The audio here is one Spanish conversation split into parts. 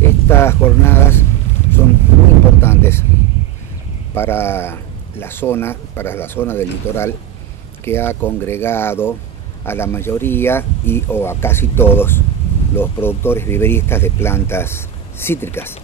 Estas jornadas son muy importantes para la zona del litoral, que ha congregado a la mayoría o a casi todos los productores viveristas de plantas cítricas.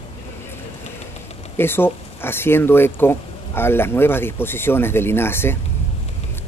Eso haciendo eco a las nuevas disposiciones del INASE,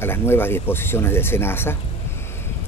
a las nuevas disposiciones del SENASA,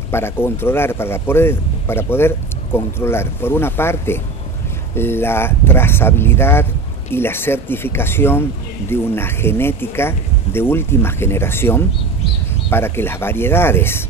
para poder controlar, por una parte, la trazabilidad y la certificación de una genética de última generación, para que las variedades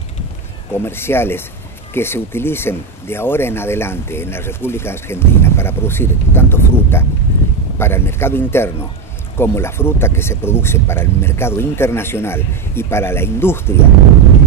comerciales que se utilicen de ahora en adelante en la República Argentina para producir tanto fruta para el mercado interno como la fruta que se produce para el mercado internacional y para la industria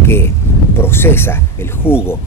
que procesa el jugo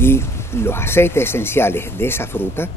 y los aceites esenciales de esa fruta,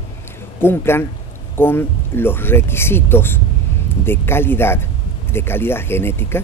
cumplan con los requisitos de calidad genética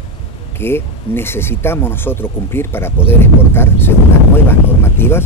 que necesitamos nosotros cumplir para poder exportar según las nuevas normativas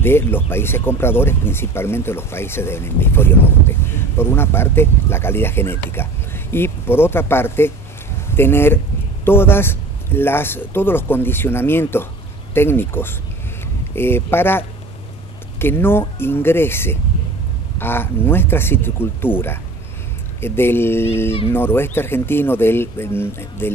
de los países compradores, principalmente los países del hemisferio norte. Por una parte, la calidad genética, y por otra parte, tener todos los condicionamientos técnicos para que no ingrese a nuestra citricultura del noroeste argentino, del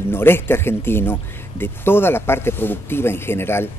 noreste argentino, de toda la parte productiva en general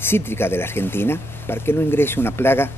cítrica de la Argentina, para que no ingrese una plaga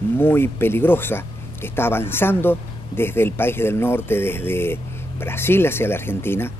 muy peligrosa que está avanzando desde el país del norte, desde Brasil hacia la Argentina.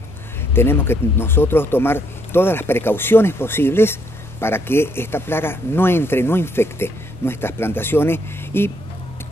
Tenemos que nosotros tomar todas las precauciones posibles para que esta plaga no entre, no infecte nuestras plantaciones, y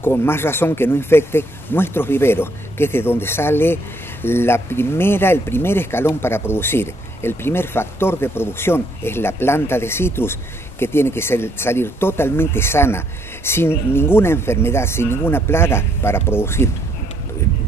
con más razón que no infecte nuestros viveros, que es de donde sale el primer escalón para producir. El primer factor de producción es la planta de citrus, que tiene que salir totalmente sana, sin ninguna enfermedad, sin ninguna plaga, para producir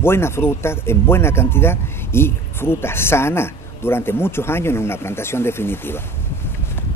buena fruta en buena cantidad y fruta sana durante muchos años en una plantación definitiva.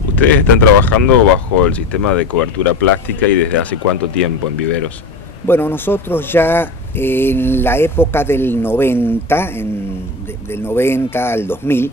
Ustedes están trabajando bajo el sistema de cobertura plástica, ¿y desde hace cuánto tiempo en viveros? Bueno, nosotros ya en la época del 90, del 90 al 2000,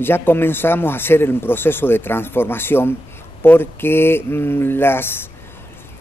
ya comenzamos a hacer el proceso de transformación, porque las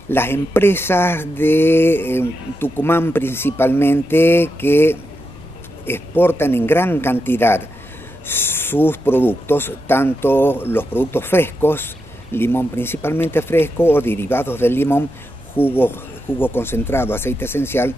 empresas de Tucumán principalmente, que exportan en gran cantidad sus productos, tanto los productos frescos, limón principalmente fresco o derivados del limón, jugo concentrado, aceite esencial,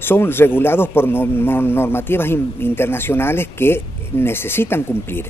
son regulados por normativas internacionales que necesitan cumplir.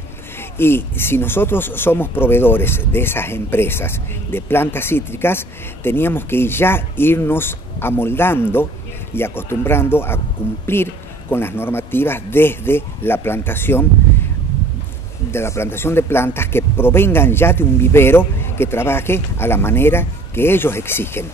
Y si nosotros somos proveedores de esas empresas de plantas cítricas, teníamos que ya irnos amoldando y acostumbrando a cumplir con las normativas desde la plantación de plantas que provengan ya de un vivero que trabaje a la manera que ellos exigen.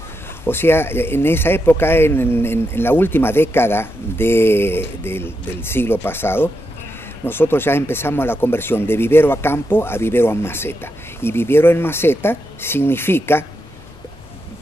O sea, en esa época, en la última década del siglo pasado, nosotros ya empezamos la conversión de vivero a campo a vivero en maceta. Y vivero en maceta significa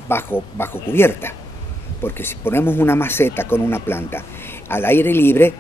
bajo cubierta, porque si ponemos una maceta con una planta al aire libre,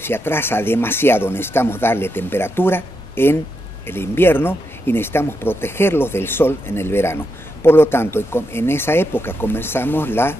se atrasa demasiado. Necesitamos darle temperatura en el invierno y necesitamos protegerlos del sol en el verano. Por lo tanto, en esa época comenzamos la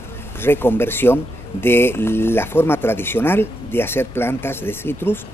reconversión de la forma tradicional de hacer plantas de citrus,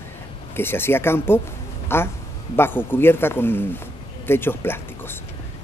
que se hacía a campo, a bajo cubierta con techos plásticos.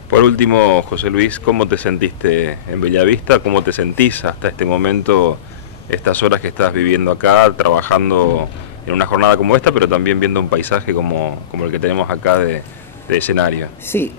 Por último, José Luis, ¿cómo te sentiste en Bellavista? ¿Cómo te sentís hasta este momento, estas horas que estás viviendo acá, trabajando en una jornada como esta, pero también viendo un paisaje como el que tenemos acá de escenario? Sí,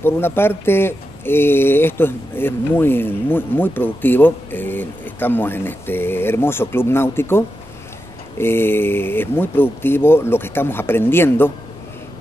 por una parte, esto es muy productivo. Estamos en este hermoso club náutico. Es muy productivo lo que estamos aprendiendo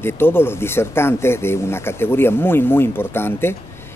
de todos los disertantes de una categoría muy importante.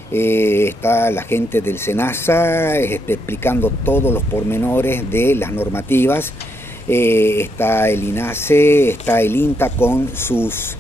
Está la gente del SENASA explicando todos los pormenores de las normativas. Está el INASE, está el INTA con sus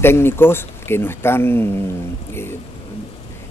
técnicos que nos están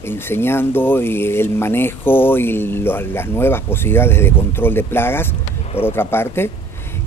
enseñando y el manejo y las nuevas posibilidades de control de plagas, por otra parte,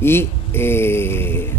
y en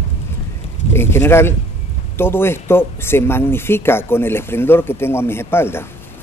general todo esto se magnifica con el esplendor que tengo a mis espaldas.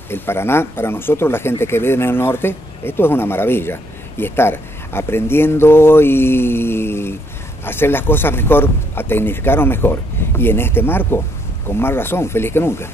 El Paraná, para nosotros, la gente que vive en el norte, esto es una maravilla, y estar aprendiendo y hacer las cosas mejor, a tecnificarlo mejor, y en este marco, con más razón, feliz que nunca.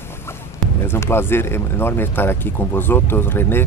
Es un placer enorme estar aquí con vosotros, René.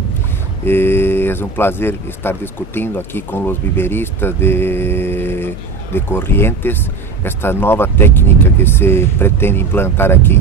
Es un placer estar discutiendo aquí con los viveristas de Corrientes esta nueva técnica que se pretende implantar aquí.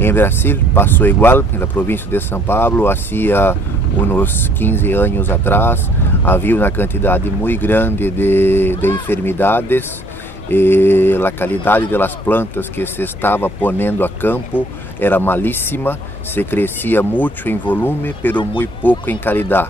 En Brasil pasó igual, en la provincia de São Paulo, hacía unos 15 años atrás, había una cantidad muy grande de enfermedades. La calidad de las plantas que se estaba poniendo a campo era malísima, se crecía mucho en volumen, pero muy poco en calidad.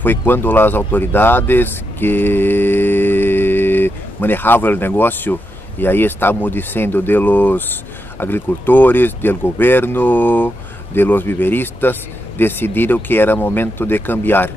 Fue cuando las autoridades que manejaban el negocio, y ahí estamos diciendo de los agricultores, del gobierno, de los viveristas, decidieron que era momento de cambiar.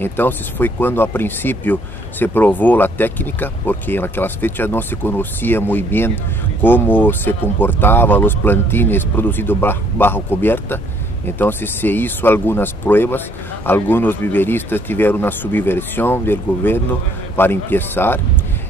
Entonces fue cuando a principio se probó la técnica, porque en aquellas fechas no se conocía muy bien cómo se comportaban los plantines producidos bajo cubierta. Entonces se hizo algunas pruebas, algunos viveristas tuvieron una subversión del gobierno para empezar,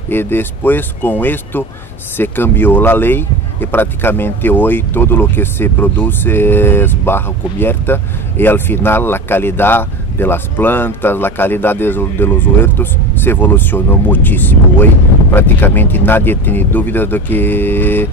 y después con esto se cambió la ley y prácticamente hoy todo lo que se produce es bajo cubierta, y al final la calidad de las plantas, la calidad de los huertos se evolucionó muchísimo. Hoy prácticamente nadie tiene dudas de que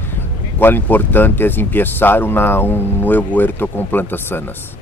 cuán importante es empezar un nuevo huerto con plantas sanas.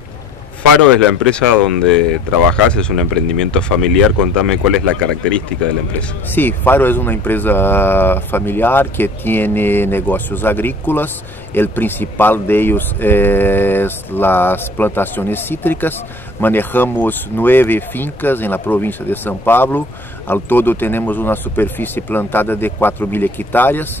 Faro es la empresa donde trabajas, es un emprendimiento familiar. Contame cuál es la característica de la empresa. Sí, Faro es una empresa familiar que tiene negocios agrícolas. El principal de ellos es las plantaciones cítricas. Manejamos 9 fincas en la provincia de São Paulo. Al todo tenemos una superficie plantada de 4.000 hectáreas,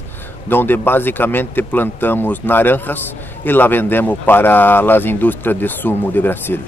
donde básicamente plantamos naranjas y la vendemos para las industrias de zumo de Brasil.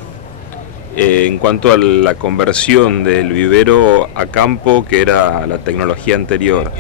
En cuanto a la conversión del vivero a campo, que era la tecnología anterior,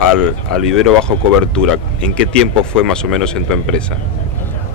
al vivero bajo cobertura, ¿en qué tiempo fue más o menos en tu empresa?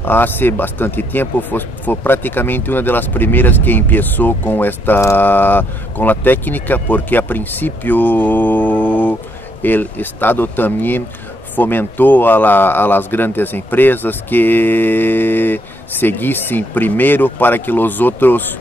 Hace bastante tiempo, fue prácticamente una de las primeras que empezó con la técnica, porque a principio el Estado también fomentó a las grandes empresas que seguissem primero para que los otros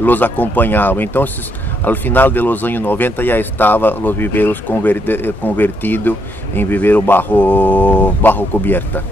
los acompañaban. Entonces, al final de los años 90 ya estaban los viveros convertidos en vivero bajo cubierta.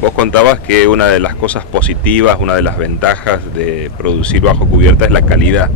Vos contabas que una de las cosas positivas, una de las ventajas de producir bajo cubierta es la calidad,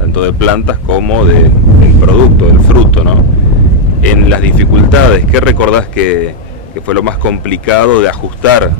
tanto de plantas como del producto, del fruto, ¿no? En las dificultades, ¿qué recordás que fue lo más complicado de ajustar?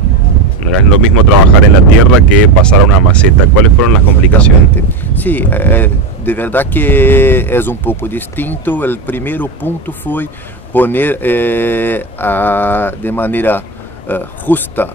No es lo mismo trabajar en la tierra que pasar a una maceta. ¿Cuáles fueron las complicaciones? Sí, de verdad que es un poco distinto. El primer punto fue poner de manera justa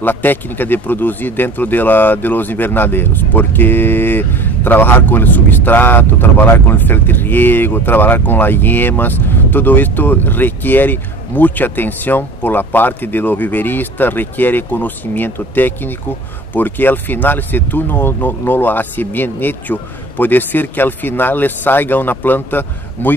la técnica de producir dentro de los invernaderos, porque trabajar con el substrato, trabajar con el fertirriego, trabajar con las yemas, todo esto requiere mucha atención por la parte de los viveristas, requiere conocimiento técnico, porque al final si tú no lo haces bien hecho, puede ser que al final le salga una planta muy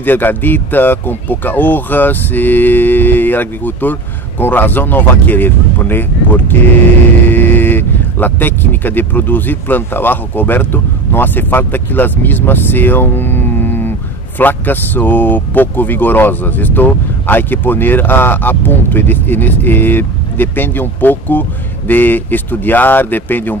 delgadita, con pocas hojas, y el agricultor con razón no va a querer poner, porque la técnica de producir planta bajo coberto no hace falta que las mismas sean flacas o poco vigorosas. Esto hay que poner a punto, y depende un poco de estudiar, depende un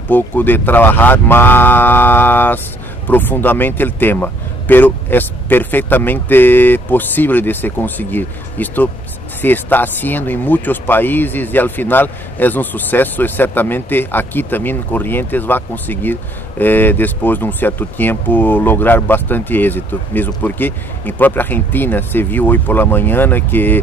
poco de trabajar más profundamente el tema, pero es perfectamente posible de se conseguir. Esto se está haciendo en muchos países y al final es un suceso, y certamente aquí también en Corrientes va a conseguir después de un cierto tiempo lograr bastante éxito, mesmo porque en propia Argentina se vio hoy por la mañana que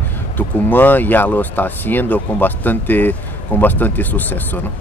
Tucumán ya lo está haciendo con bastante suceso, ¿no?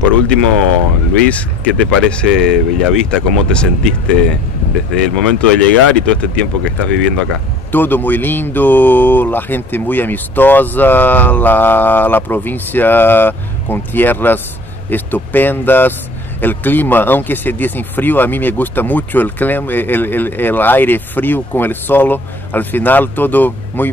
Por último, Luis, ¿qué te parece Bellavista? ¿Cómo te sentiste desde el momento de llegar y todo este tiempo que estás viviendo acá? Todo muy lindo, la gente muy amistosa, la provincia con tierras estupendas, el clima, aunque se dice frío, a mí me gusta mucho el clima, el aire frío con el sol, al final todo muy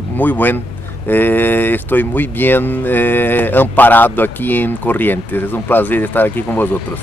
bueno. Estoy muy bien amparado aquí en Corrientes, es un placer estar aquí con vosotros.